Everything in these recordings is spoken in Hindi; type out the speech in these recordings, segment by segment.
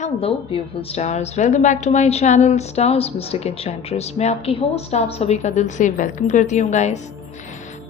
Hello beautiful stars, welcome back to my channel stars mystic enchantress. मैं आपकी होस्ट आप सभी का दिल से वेलकम करती हूँ गाइस।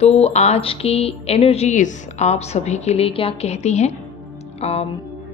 तो आज की एनर्जीज आप सभी के लिए क्या कहती हैं?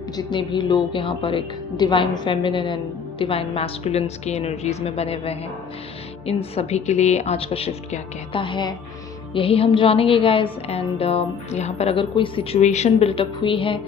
जितने भी लोग यहाँ पर एक divine feminine and divine masculines की एनर्जीज में बने हुए हैं, इन सभी के लिए आज का शिफ्ट क्या कहता है, यही हम जानेंगे गाइस। एंड यहाँ पर अगर कोई सिचुएशन बिल्टअप हुई है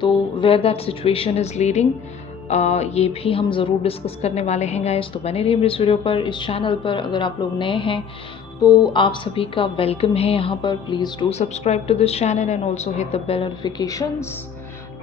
तो where that situation is leading, ये भी हम ज़रूर डिस्कस करने वाले हैं गाइस। तो बने रहिए इस वीडियो पर, इस चैनल पर। अगर आप लोग नए हैं तो आप सभी का वेलकम है यहाँ पर। Please do subscribe to this channel and also hit the bell notifications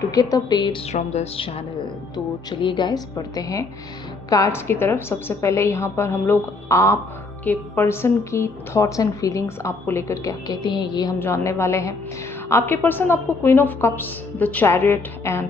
to get updates from this channel. तो चलिए गाइस बढ़ते हैं कार्ड्स की तरफ। सबसे पहले यहाँ पर हम लोग आपके पर्सन की थॉट्स एंड फीलिंग्स आपको लेकर क्या कहती हैं ये हम जानने वाले हैं। आपके पर्सन आपको queen of cups, the chariot and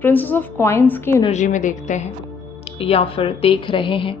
princess of coins की एनर्जी में देखते हैं या फिर देख रहे हैं।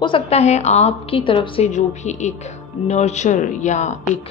हो सकता है आपकी तरफ से जो भी एक नर्चर या एक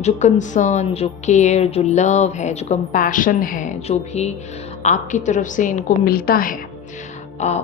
जो कंसर्न, जो केयर, जो लव है, जो कंपैशन है, जो भी आपकी तरफ से इनको मिलता है,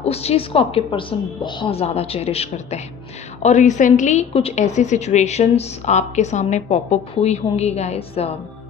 उस चीज़ को आपके पर्सन बहुत ज़्यादा चेरिश करते हैं। और रिसेंटली कुछ ऐसी सिचुएशंस आपके सामने पॉपअप हुई होंगी गाइस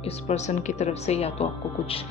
इस पर्सन की तरफ से, या तो आपको कुछ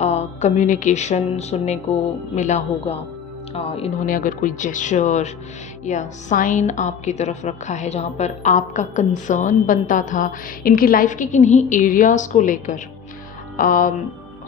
कम्युनिकेशन सुनने को मिला होगा। इन्होंने अगर कोई जेस्चर या साइन आपकी तरफ रखा है जहाँ पर आपका कंसर्न बनता था इनकी लाइफ के किन्हीं एरियाज़ को लेकर।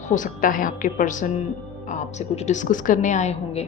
हो सकता है आपके पर्सन आपसे कुछ डिस्कस करने आए होंगे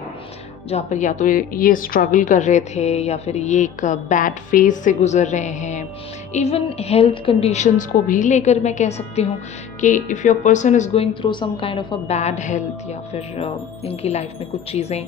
जहाँ पर या तो ये स्ट्रगल कर रहे थे या फिर ये एक बैड फेज से गुजर रहे हैं। इवन हेल्थ कंडीशंस को भी लेकर मैं कह सकती हूँ कि if your person is going through some kind of a bad health, या फिर इनकी लाइफ में कुछ चीज़ें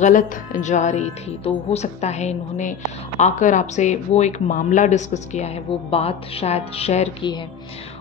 गलत जा रही थी, तो हो सकता है इन्होंने आकर आपसे वो एक मामला डिस्कस किया है, वो बात शायद शेयर की है,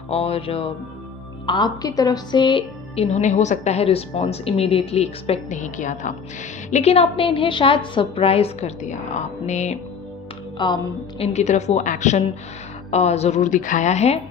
और आपकी तरफ से इन्होंने हो सकता है रिस्पॉन्स इमीडिएटली एक्सपेक्ट नहीं किया था, लेकिन आपने इन्हें शायद सरप्राइज़ कर दिया। आपने इनकी तरफ वो एक्शन ज़रूर दिखाया है,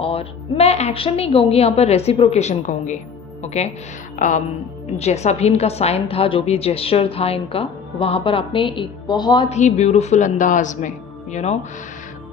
और मैं एक्शन नहीं कहूँगी, यहाँ पर रेसिप्रोकेशन कहूँगी। ओके, जैसा भी इनका साइन था, जो भी जेस्चर था इनका, वहाँ पर आपने एक बहुत ही ब्यूटीफुल अंदाज में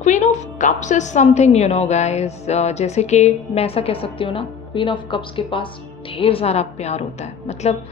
queen of cups is something guys, जैसे कि मैं ऐसा कह सकती हूँ ना, क्वीन ऑफ कप्स के पास ढेर सारा प्यार होता है। मतलब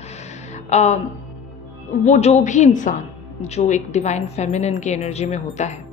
वो जो भी इंसान जो एक डिवाइन फेमिनिन की एनर्जी में होता है,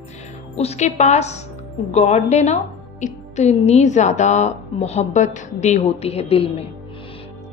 उसके पास गॉड ने ना इतनी ज़्यादा मोहब्बत दी होती है दिल में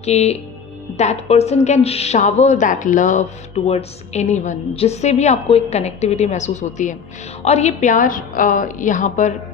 कि that person can shower that love towards anyone, जिससे भी आपको एक कनेक्टिविटी महसूस होती है। और ये प्यार यहाँ पर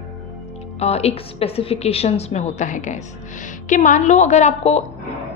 एक स्पेसिफिकेशंस में होता है गैस, कि मान लो अगर आपको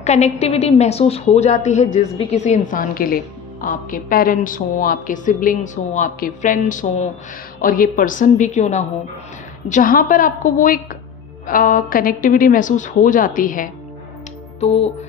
कनेक्टिविटी महसूस हो जाती है जिस भी किसी इंसान के लिए, आपके पेरेंट्स हों, आपके सिबलिंग्स हों, आपके फ्रेंड्स हों, और ये पर्सन भी क्यों ना हो, जहाँ पर आपको वो एक कनेक्टिविटी महसूस हो जाती है, तो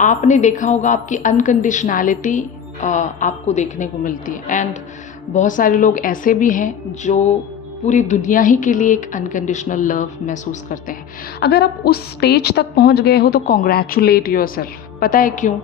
आपने देखा होगा आपकी अनकंडीशनैलिटी आपको देखने को मिलती है। एंड बहुत सारे लोग ऐसे भी हैं जो पूरी दुनिया ही के लिए एक अनकंडीशनल लव महसूस करते हैं। अगर आप उस स्टेज तक पहुंच गए हो तो कॉन्ग्रेचुलेट योरसेल्फ। पता है क्यों?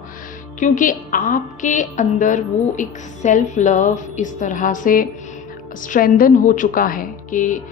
क्योंकि आपके अंदर वो एक सेल्फ लव इस तरह से स्ट्रेंथन हो चुका है कि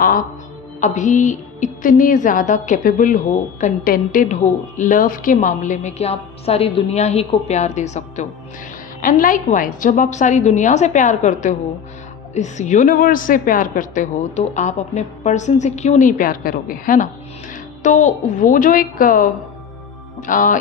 आप अभी इतने ज़्यादा कैपेबल हो, कंटेंटेड हो लव के मामले में कि आप सारी दुनिया ही को प्यार दे सकते हो। एंड लाइकवाइज जब आप सारी दुनिया से प्यार करते हो, इस यूनिवर्स से प्यार करते हो, तो आप अपने पर्सन से क्यों नहीं प्यार करोगे, है ना? तो वो जो एक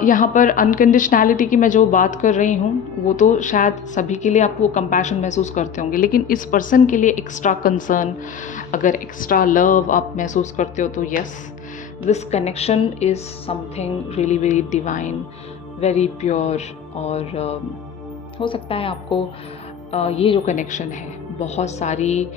यहाँ पर अनकंडीशनैलिटी की मैं जो बात कर रही हूँ, वो तो शायद सभी के लिए आप वो कंपैशन महसूस करते होंगे, लेकिन इस पर्सन के लिए एक्स्ट्रा कंसर्न, अगर एक्स्ट्रा लव आप महसूस करते हो, तो yes, this connection is something really very divine, very pure. और हो सकता है आपको ये जो कनेक्शन है बहुत सारी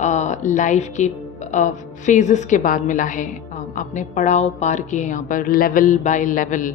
लाइफ के फेजेस के बाद मिला है। आपने पड़ाव पार किए यहाँ पर, लेवल बाय लेवल।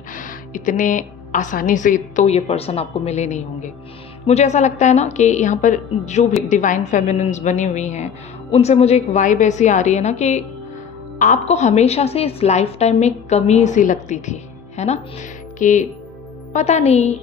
इतने आसानी से तो ये पर्सन आपको मिले नहीं होंगे। मुझे ऐसा लगता है ना कि यहाँ पर जो भी डिवाइन फेमिनिन्स बनी हुई हैं, उनसे मुझे एक वाइब ऐसी आ रही है ना कि आपको हमेशा से इस लाइफ टाइम में कमी सी लगती थी, है ना, कि पता नहीं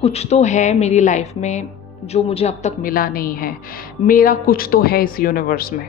कुछ तो है मेरी लाइफ में जो मुझे अब तक मिला नहीं है। मेरा कुछ तो है इस यूनिवर्स में।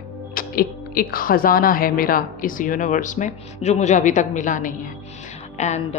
एक ख़ज़ाना है मेरा इस यूनिवर्स में जो मुझे अभी तक मिला नहीं है। एंड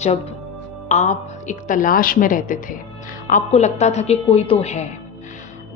जब आप एक तलाश में रहते थे, आपको लगता था कि कोई तो है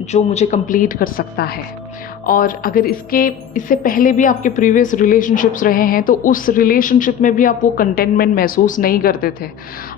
जो मुझे कंप्लीट कर सकता है। और अगर इससे पहले भी आपके प्रीवियस रिलेशनशिप्स रहे हैं तो उस रिलेशनशिप में भी आप वो कंटेंटमेंट महसूस नहीं करते थे।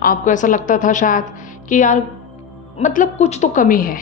आपको ऐसा लगता था शायद कि यार मतलब कुछ तो कमी है।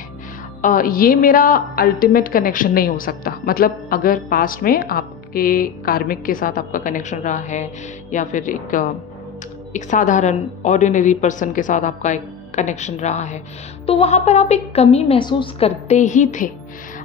ये मेरा अल्टीमेट कनेक्शन नहीं हो सकता। मतलब अगर पास्ट में आपके कार्मिक के साथ आपका कनेक्शन रहा है या फिर एक साधारण ऑर्डिनरी पर्सन के साथ आपका एक कनेक्शन रहा है, तो वहाँ पर आप एक कमी महसूस करते ही थे।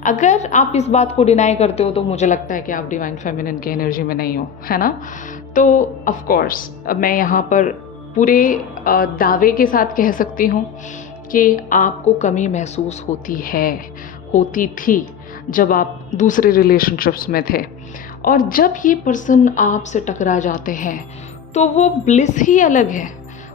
अगर आप इस बात को डिनाई करते हो तो मुझे लगता है कि आप डिवाइन फेमिनिन की एनर्जी में नहीं हो, है ना? तो ऑफ कोर्स मैं यहाँ पर पूरे दावे के साथ कह सकती हूँ कि आपको कमी महसूस होती थी जब आप दूसरे रिलेशनशिप्स में थे। और जब ये पर्सन आपसे टकरा जाते हैं तो वो ब्लिस ही अलग है,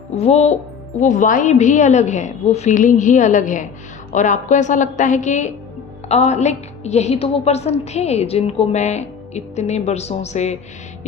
वो वाइब ही अलग है, वो फीलिंग ही अलग है। और आपको ऐसा लगता है कि लाइक यही तो वो पर्सन थे जिनको मैं इतने बरसों से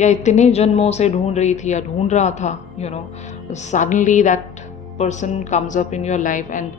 या इतने जन्मों से ढूंढ रही थी या ढूंढ रहा था। Suddenly that person comes up in your life and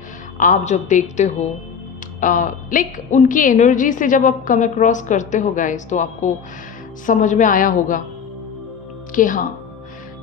आप जब देखते हो लाइक उनकी एनर्जी से जब आप कम अक्रॉस करते हो गाइस, तो आपको समझ में आया होगा कि हाँ,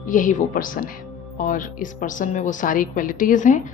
यही वो पर्सन है। और इस पर्सन में वो सारी क्वालिटीज़ हैं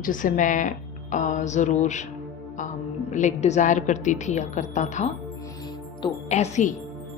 जिसे मैं ज़रूर लाइक डिज़ायर करती थी या करता था। तो ऐसी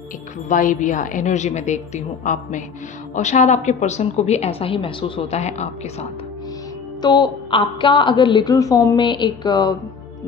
एक वाइब या एनर्जी में देखती हूँ आप में, और शायद आपके पर्सन को भी ऐसा ही महसूस होता है आपके साथ। तो आपका अगर लिटिल फॉर्म में एक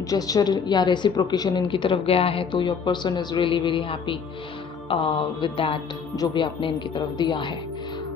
जेस्चर या रेसिप्रोकेशन इनकी तरफ गया है तो your person is really very happy with that, जो भी आपने इनकी तरफ दिया है।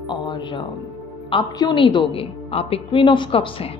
और आप क्यों नहीं दोगे? आप एक क्वीन ऑफ कप्स हैं,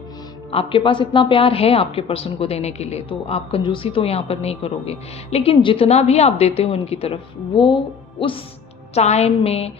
आपके पास इतना प्यार है आपके पर्सन को देने के लिए, तो आप कंजूसी तो यहाँ पर नहीं करोगे। लेकिन जितना भी आप देते हो इनकी तरफ, वो उस टाइम में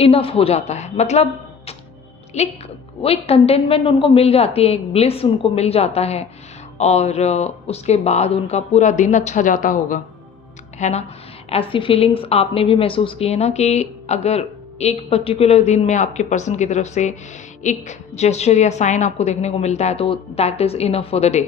इनफ हो जाता है। मतलब लाइक वो एक कंटेनमेंट उनको मिल जाती है, एक ब्लिस उनको मिल जाता है, और उसके बाद उनका पूरा दिन अच्छा जाता होगा, है ना? ऐसी फीलिंग्स आपने भी महसूस की है ना कि अगर एक पर्टिकुलर दिन में आपके पर्सन की तरफ से एक जेस्चर या साइन आपको देखने को मिलता है तो that is enough for the day,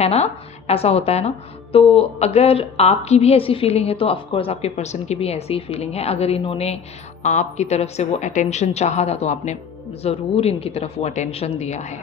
है ना? ऐसा होता है ना? तो अगर आपकी भी ऐसी फीलिंग है तो ऑफ कोर्स आपके पर्सन की भी ऐसी ही फीलिंग है। अगर इन्होंने आपकी तरफ से वो अटेंशन चाहा था तो आपने ज़रूर इनकी तरफ वो अटेंशन दिया है।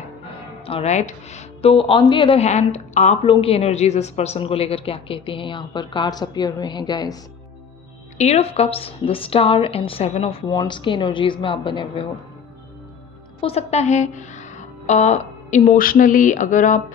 ऑलराइट, तो ऑन दी अदर हैंड आप लोगों की एनर्जीज इस पर्सन को लेकर क्या कहती हैं? यहाँ पर कार्ड्स अपीयर हुए हैं guys. Eight of cups, the star and seven of wands की एनर्जीज में आप बने हुए हो सकता है इमोशनली अगर आप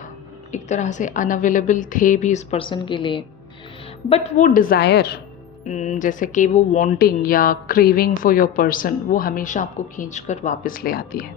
एक तरह से अनअवेलेबल थे भी इस पर्सन के लिए, बट वो डिज़ायर जैसे कि वो वांटिंग या क्रेविंग फॉर योर पर्सन वो हमेशा आपको खींचकर वापस ले आती है।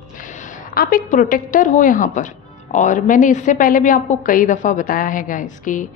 आप एक प्रोटेक्टर हो यहाँ पर, और मैंने इससे पहले भी आपको कई दफ़ा बताया है गाइस कि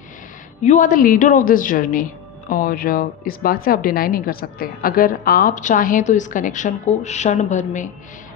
you are the leader of this journey, और इस बात से आप डिनाई नहीं कर सकते। अगर आप चाहें तो इस कनेक्शन को क्षण भर में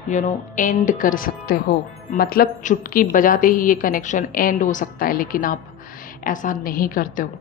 एंड कर सकते हो। मतलब चुटकी बजाते ही ये कनेक्शन एंड हो सकता है, लेकिन आप ऐसा नहीं करते हो।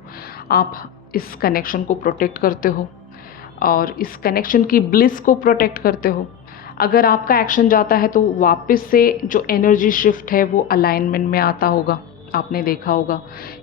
आप इस कनेक्शन को प्रोटेक्ट करते हो और इस कनेक्शन की ब्लिस को प्रोटेक्ट करते हो। अगर आपका एक्शन जाता है तो वापस से जो एनर्जी शिफ्ट है वो अलाइनमेंट में आता होगा। आपने देखा होगा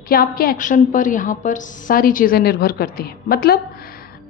कि आपके एक्शन पर यहाँ पर सारी चीज़ें निर्भर करती हैं। मतलब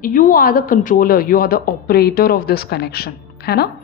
you are the controller, you are the operator of this connection, है ना?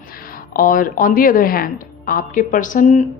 और ऑन दी अदर हैंड आपके पर्सन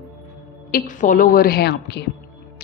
एक फॉलोवर हैं आपके,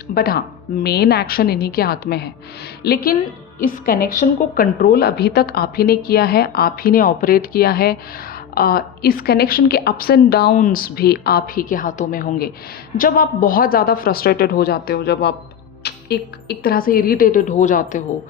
बट हाँ, मेन एक्शन इन्हीं के हाथ में है। लेकिन इस कनेक्शन को कंट्रोल अभी तक आप ही ने किया है, आप ही ने ऑपरेट किया है। इस कनेक्शन के अप्स एंड डाउन्स भी आप ही के हाथों में होंगे। जब आप बहुत ज़्यादा फ्रस्ट्रेटेड हो जाते हो, जब आप एक तरह से इरिटेटेड हो जाते हो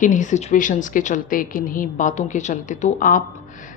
किन्हीं सिचुएशंस के चलते, किन्हीं बातों के चलते, तो आप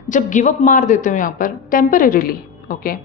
जब गिव अप मार देते हो यहाँ पर टेम्परेरीली, ओके,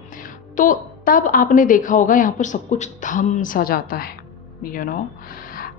तो तब आपने देखा होगा यहाँ पर सब कुछ थम सा जाता है।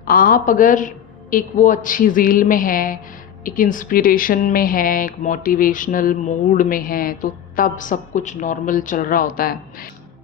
आप अगर एक वो अच्छी ज़ील में हैं, एक इंस्पिरेशन में है, एक मोटिवेशनल मूड में है, तो तब सब कुछ नॉर्मल चल रहा होता है।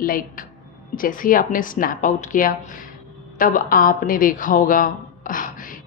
लाइक जैसे ही आपने स्नैप आउट किया तब आपने देखा होगा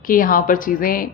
कि यहाँ पर चीज़ें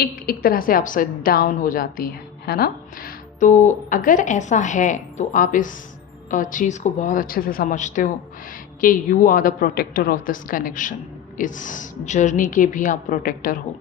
एक तरह से अपसाइड डाउन हो जाती हैं, है ना? तो अगर ऐसा है तो आप इस चीज़ को बहुत अच्छे से समझते हो कि you are the protector of this connection. इस जर्नी के भी आप प्रोटेक्टर हो।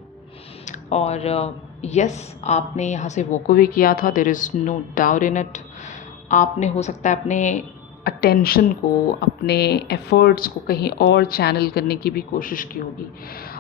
और यस, आपने यहाँ से वॉक अवे किया था, there is no doubt in it. आपने हो सकता है अपने अटेंशन को, अपने एफर्ट्स को कहीं और चैनल करने की भी कोशिश की होगी।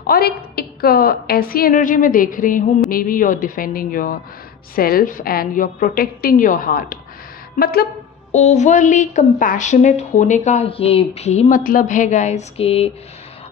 और एक ऐसी एनर्जी में देख रही हूँ, maybe you are defending yourself and you are protecting your heart. मतलब ओवरली कंपैशनेट होने का ये भी मतलब है गाइस कि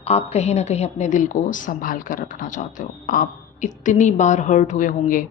आप कहीं ना कहीं अपने दिल को संभाल कर रखना चाहते हो। आप इतनी बार हर्ट हुए होंगे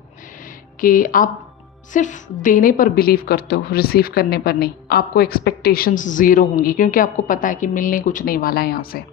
कि आप सिर्फ देने पर बिलीव करते हो, रिसीव करने पर नहीं। आपको एक्सपेक्टेशंस ज़ीरो होंगी क्योंकि आपको पता है कि मिलने कुछ नहीं वाला है यहाँ से।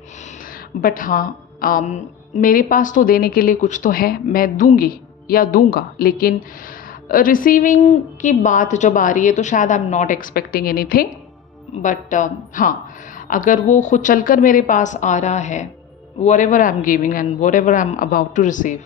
बट हाँ, मेरे पास तो देने के लिए कुछ तो है, मैं दूंगी या दूंगा, लेकिन रिसीविंग की बात जब आ रही है तो शायद I am not expecting anything. But हाँ, अगर वो खुद चलकर मेरे पास आ रहा है, whatever I'm giving and whatever I'm about to receive,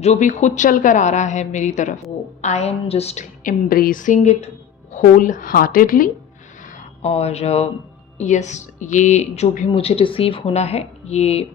जो भी खुद चल कर आ रहा है मेरी तरफ, वो I am just embracing it wholeheartedly। और यस, ये जो भी मुझे रिसीव होना है ये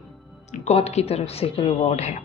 गॉड की तरफ से एक रिवॉर्ड है।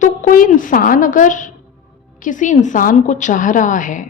तो कोई इंसान अगर किसी इंसान को चाह रहा है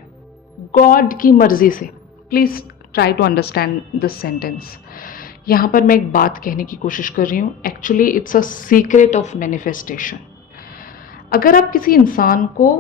गॉड की मर्जी से, please try to understand this sentence. यहाँ पर मैं एक बात कहने की कोशिश कर रही हूँ, actually it's a secret of manifestation. अगर आप किसी इंसान को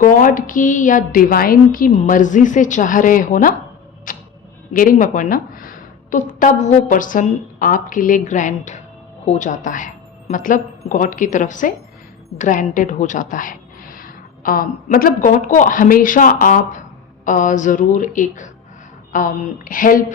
गॉड की या डिवाइन की मर्जी से चाह रहे हो ना, गेटिंग माय पॉइंट ना, तो तब वो पर्सन आपके लिए ग्रांट हो जाता है, मतलब गॉड की तरफ से ग्रांटेड हो जाता है। मतलब गॉड को हमेशा आप ज़रूर एक हेल्प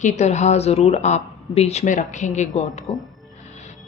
की तरह ज़रूर आप बीच में रखेंगे गॉड को,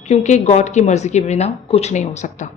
क्योंकि गॉड की मर्ज़ी के बिना कुछ नहीं हो सकता।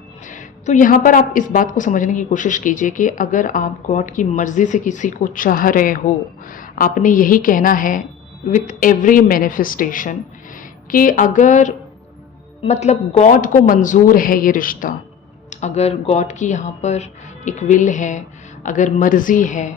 तो यहाँ पर आप इस बात को समझने की कोशिश कीजिए कि अगर आप गॉड की मर्ज़ी से किसी को चाह रहे हो, आपने यही कहना है विथ एवरी मैनिफेस्टेशन कि अगर मतलब गॉड को मंजूर है ये रिश्ता, अगर गॉड की यहाँ पर एक विल है, अगर मर्ज़ी है,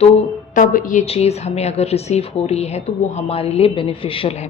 तो तब ये चीज़ हमें अगर रिसीव हो रही है तो वो हमारे लिए बेनिफिशियल है,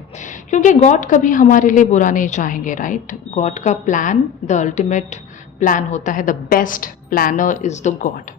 क्योंकि गॉड कभी हमारे लिए बुरा नहीं चाहेंगे, राइट? गॉड का प्लान द अल्टीमेट प्लान होता है, the best planner is the God.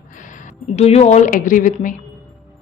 Do you all agree with me?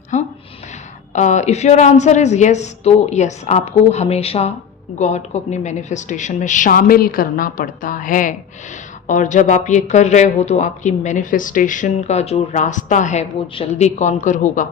हाँ, if your answer is yes, तो येस, आपको हमेशा गॉड को अपनी मैनिफेस्टेशन में शामिल करना पड़ता है। और जब आप ये कर रहे हो तो आपकी मैनिफेस्टेशन का जो रास्ता है वो जल्दी कॉन्कर होगा,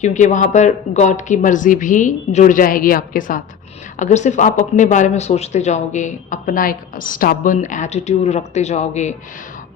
क्योंकि वहाँ पर गॉड की मर्ज़ी भी जुड़ जाएगी आपके साथ। अगर सिर्फ आप अपने बारे में सोचते जाओगे, अपना एक स्टबर्न एटीट्यूड रखते जाओगे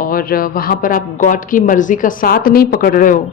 और वहाँ पर आप गॉड की मर्ज़ी का साथ नहीं पकड़ रहे हो,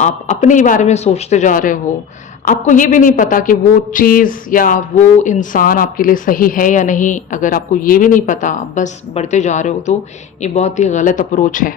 आप अपने ही बारे में सोचते जा रहे हो, आपको ये भी नहीं पता कि वो चीज़ या वो इंसान आपके लिए सही है या नहीं, अगर आपको ये भी नहीं पता, बस बढ़ते जा रहे हो, तो ये बहुत ही गलत अप्रोच है।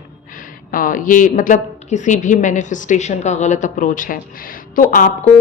ये मतलब किसी भी मैनिफेस्टेशन का गलत अप्रोच है। तो आपको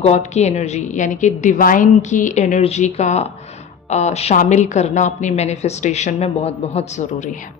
गॉड की एनर्जी यानी कि डिवाइन की एनर्जी का शामिल करना अपनी मैनिफेस्टेशन में बहुत बहुत ज़रूरी है।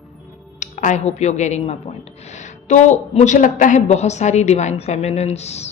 I hope you are getting my point. तो मुझे लगता है बहुत सारी डिवाइन फेमिनिन्स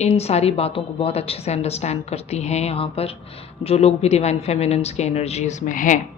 इन सारी बातों को बहुत अच्छे से अंडरस्टैंड करती हैं। यहाँ पर जो लोग भी डिवाइन फेमिनिन्स के एनर्जीज़ में हैं,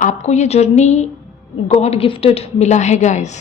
आपको ये जर्नी गॉड गिफ्टेड मिला है गाइस।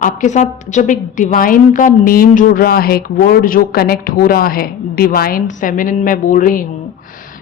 आपके साथ जब एक डिवाइन का नेम जुड़ रहा है, एक वर्ड जो कनेक्ट हो रहा है, डिवाइन फेमिनिन मैं बोल रही हूँ,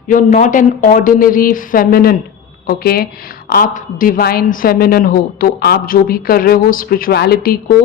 you are not an ordinary feminine, okay? आप डिवाइन फेमिनिन हो, तो आप जो भी कर रहे हो स्पिरिचुअलिटी को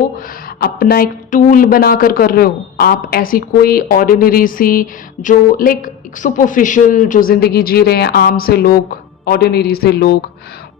अपना एक टूल बनाकर कर रहे हो। आप ऐसी कोई ऑर्डिनरी सी जो लाइक सुपरफिशियल जो ज़िंदगी जी रहे हैं आम से लोग, ऑर्डिनरी से लोग,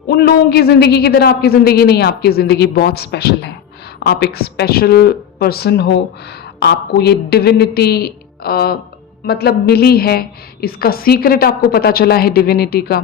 उन लोगों की ज़िंदगी की तरह आपकी ज़िंदगी नहीं है। आपकी ज़िंदगी बहुत स्पेशल है, आप एक स्पेशल पर्सन हो, आपको ये डिविनिटी मतलब मिली है, इसका सीक्रेट आपको पता चला है डिविनिटी का,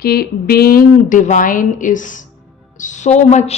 कि being divine is so much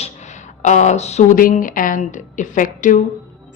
soothing and effective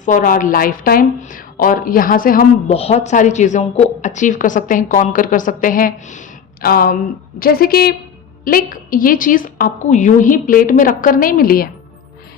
for our lifetime, और यहाँ से हम बहुत सारी चीज़ों को अचीव कर सकते हैं, कॉन्कर कर सकते हैं। जैसे कि लाइक ये चीज़ आपको यूं ही प्लेट में रखकर नहीं मिली है,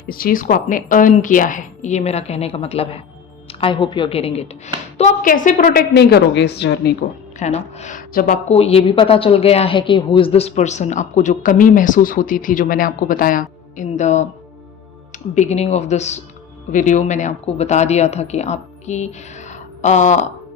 इस चीज़ को आपने अर्न किया है, ये मेरा कहने का मतलब है। I hope you are getting it. तो आप कैसे प्रोटेक्ट नहीं करोगे इस जर्नी को, है ना, जब आपको ये भी पता चल गया है कि हु इज़ दिस पर्सन। आपको जो कमी महसूस होती थी, जो मैंने आपको बताया in the beginning of this video, मैंने आपको बता दिया था कि आपकी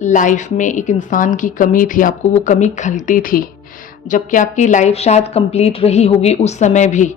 लाइफ में एक इंसान की कमी थी, आपको वो कमी खलती थी, जबकि आपकी लाइफ शायद कंप्लीट रही होगी उस समय भी।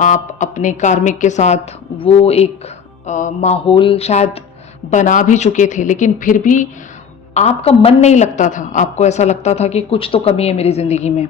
आप अपने कार्मिक के साथ वो एक माहौल शायद बना भी चुके थे, लेकिन फिर भी आपका मन नहीं लगता था, आपको ऐसा लगता था कि कुछ तो कमी है मेरी ज़िंदगी में।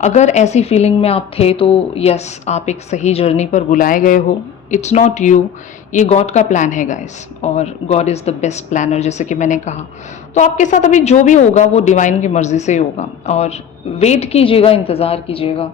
अगर ऐसी फीलिंग में आप थे तो यस, आप एक सही जर्नी पर बुलाए गए हो। इट्स नॉट यू, ये गॉड का प्लान है गाइस, और god is the best planner, जैसे कि मैंने कहा। तो आपके साथ अभी जो भी होगा वो डिवाइन की मर्जी से होगा, और वेट कीजिएगा, इंतज़ार कीजिएगा।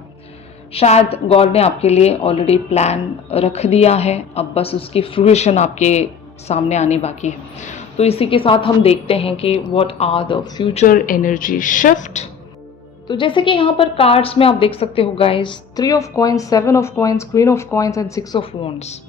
शायद गॉड ने आपके लिए ऑलरेडी प्लान रख दिया है, अब बस उसकी फ्रूइशन आपके सामने आनी बाकी है। तो इसी के साथ हम देखते हैं कि what are the future energy shift. तो जैसे कि यहाँ पर कार्ड्स में आप देख सकते हो guys, 3 of coins, 7 of coins, queen of coins and 6 of wands.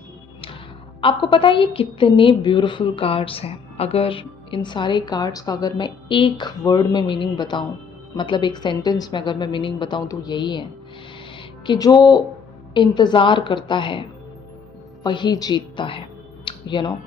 आपको पता है ये कितने ब्यूटीफुल कार्ड्स हैं। अगर इन सारे कार्ड्स का अगर मैं एक वर्ड में मीनिंग बताऊं, मतलब एक सेंटेंस में अगर मैं मीनिंग बताऊं, तो यही है कि जो इंतज़ार करता है वही जीतता है, यू नो।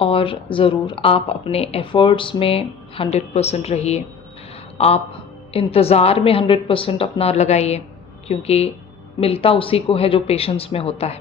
और ज़रूर आप अपने एफ़र्ट्स में 100% रहिए, आप इंतज़ार में 100% अपना लगाइए, क्योंकि मिलता उसी को है जो पेशेंस में होता है।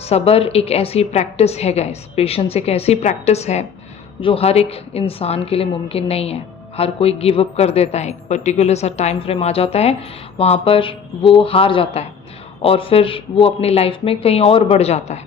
सब्र एक ऐसी प्रैक्टिस है गाइस, पेशेंस एक ऐसी प्रैक्टिस है जो हर एक इंसान के लिए मुमकिन नहीं है। हर कोई गिव अप कर देता है, एक पर्टिकुलर सा टाइम फ्रेम आ जाता है, वहाँ पर वो हार जाता है और फिर वो अपनी लाइफ में कहीं और बढ़ जाता है।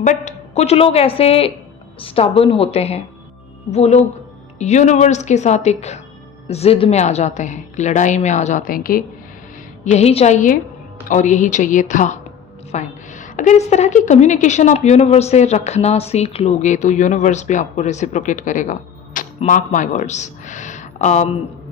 बट कुछ लोग ऐसे स्टबर्न होते हैं, वो लोग यूनिवर्स के साथ एक ज़िद में आ जाते हैं, लड़ाई में आ जाते हैं कि यही चाहिए और यही चाहिए था। फाइन, अगर इस तरह की कम्युनिकेशन आप यूनिवर्स से रखना सीख लोगे तो यूनिवर्स भी आपको रेसिप्रोकेट करेगा। Mark my words.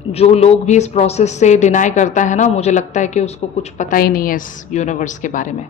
जो लोग भी इस प्रोसेस से डिनाई करता है ना, मुझे लगता है कि उसको कुछ पता ही नहीं है इस यूनिवर्स के बारे में।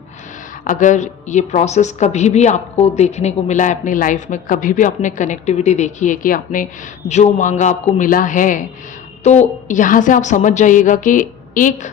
अगर ये प्रोसेस कभी भी आपको देखने को मिला है अपनी लाइफ में, कभी भी आपने कनेक्टिविटी देखी है कि आपने जो मांगा आपको मिला है, तो यहाँ से आप समझ जाइएगा कि एक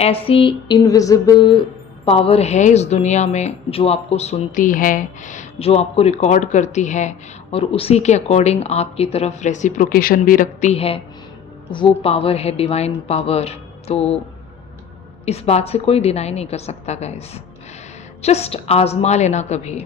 ऐसी इनविजिबल पावर है इस दुनिया में जो आपको सुनती है, जो आपको रिकॉर्ड करती है और उसी के अकॉर्डिंग आपकी तरफ रेसिप्रोकेशन भी रखती है। वो पावर है डिवाइन पावर। तो इस बात से कोई डिनाई नहीं कर सकता गाइस। जस्ट आजमा लेना, कभी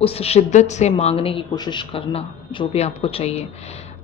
उस शिद्दत से मांगने की कोशिश करना जो भी आपको चाहिए।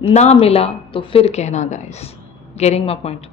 ना मिला तो फिर कहना गाइस। Getting my point?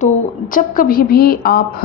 तो जब कभी भी आप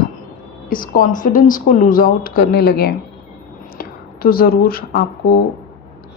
इस कॉन्फिडेंस को लूज़ आउट करने लगें तो ज़रूर आपको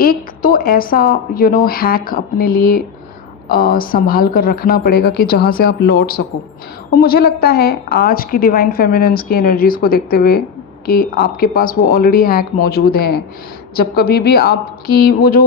एक तो ऐसा हैक अपने लिए संभाल कर रखना पड़ेगा कि जहाँ से आप लौट सको। और मुझे लगता है आज की डिवाइन फेमिनिन्स की एनर्जीज़ को देखते हुए कि आपके पास वो ऑलरेडी हैक मौजूद हैं। जब कभी भी आपकी वो जो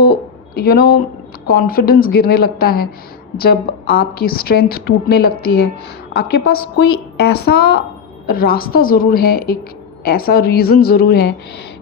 कॉन्फिडेंस गिरने लगता है, जब आपकी स्ट्रेंथ टूटने लगती है, आपके पास कोई ऐसा रास्ता ज़रूर है, एक ऐसा रीज़न ज़रूर है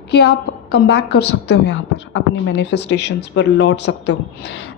कि आप कम बैक कर सकते हो, यहाँ पर अपनी मैनिफेस्टेशंस पर लौट सकते हो।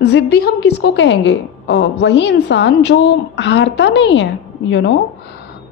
ज़िद्दी हम किसको कहेंगे? वही इंसान जो हारता नहीं है,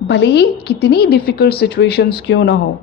भले ही कितनी डिफ़िकल्ट सिचुएशंस क्यों ना हो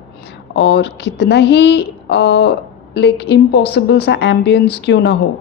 और कितना ही लाइक इम्पॉसिबल सा एम्बियंस क्यों ना हो,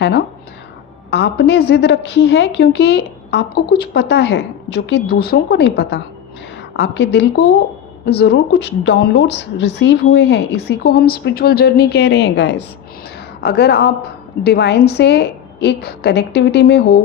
है ना। आपने ज़िद रखी है क्योंकि आपको कुछ पता है जो कि दूसरों को नहीं पता। आपके दिल को ज़रूर कुछ डाउनलोड्स रिसीव हुए हैं, इसी को हम स्पिरिचुअल जर्नी कह रहे हैं गाइस। अगर आप डिवाइन से एक कनेक्टिविटी में हो,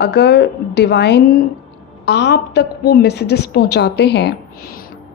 अगर डिवाइन आप तक वो मैसेजेस पहुंचाते हैं,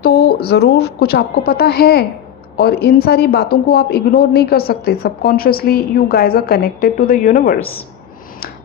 तो ज़रूर कुछ आपको पता है और इन सारी बातों को आप इग्नोर नहीं कर सकते। Subconsciously you guys are connected to the universe,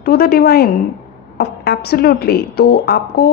to the divine, absolutely. तो आपको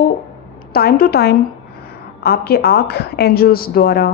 टाइम टू टाइम आपके आर्क एंजल्स द्वारा,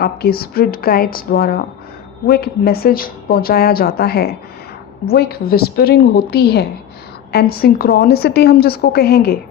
आपके स्पिरिट गाइड्स द्वारा वो एक मैसेज पहुंचाया जाता है, वो एक विस्परिंग होती है, एंड सिंक्रोनिसिटी हम जिसको कहेंगे,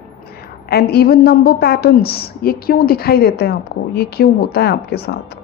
एंड इवन नंबर पैटर्न्स, ये क्यों दिखाई देते हैं आपको, ये क्यों होता है आपके साथ,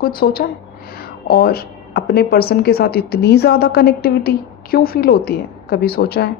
कुछ सोचा है? और अपने पर्सन के साथ इतनी ज़्यादा कनेक्टिविटी क्यों फील होती है, कभी सोचा है?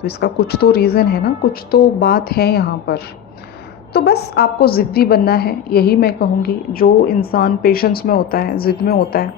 तो इसका कुछ तो रीज़न है ना, कुछ तो बात है यहाँ पर। तो बस आपको ज़िद्दी बनना है, यही मैं कहूँगी। जो इंसान पेशेंस में होता है, ज़िद में होता है,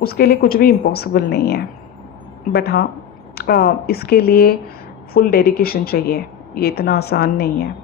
उसके लिए कुछ भी इम्पॉसिबल नहीं है। बट हाँ, इसके लिए फुल डेडिकेशन चाहिए, ये इतना आसान नहीं है।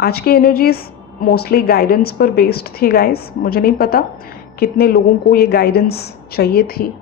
आज की एनर्जीज़ मोस्टली गाइडेंस पर बेस्ड थी गाइस। मुझे नहीं पता कितने लोगों को ये गाइडेंस चाहिए थी।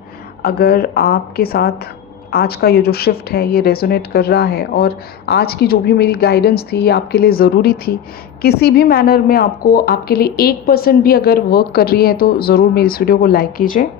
अगर आपके साथ आज का ये जो शिफ्ट है ये रेजोनेट कर रहा है और आज की जो भी मेरी गाइडेंस थी ये आपके लिए ज़रूरी थी, किसी भी मैनर में आपको, आपके लिए 1% भी अगर वर्क कर रही है तो ज़रूर मेरी इस वीडियो को लाइक कीजिए।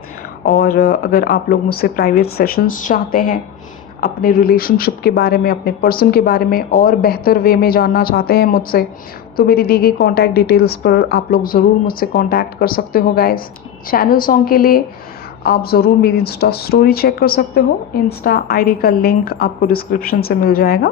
और अगर आप लोग मुझसे प्राइवेट सेशंस चाहते हैं, अपने रिलेशनशिप के बारे में, अपने पर्सन के बारे में और बेहतर वे में जानना चाहते हैं मुझसे, तो मेरी दी गई कॉन्टैक्ट डिटेल्स पर आप लोग ज़रूर मुझसे कॉन्टैक्ट कर सकते हो गाइस। चैनल सॉन्ग के लिए आप ज़रूर मेरी इंस्टा स्टोरी चेक कर सकते हो, इंस्टा आईडी का लिंक आपको डिस्क्रिप्शन से मिल जाएगा।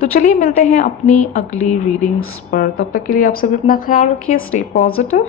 तो चलिए मिलते हैं अपनी अगली रीडिंग्स पर, तब तक के लिए आप सभी अपना ख्याल रखिए। Stay positive,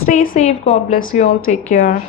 stay safe, god bless you all, take care,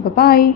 bye bye.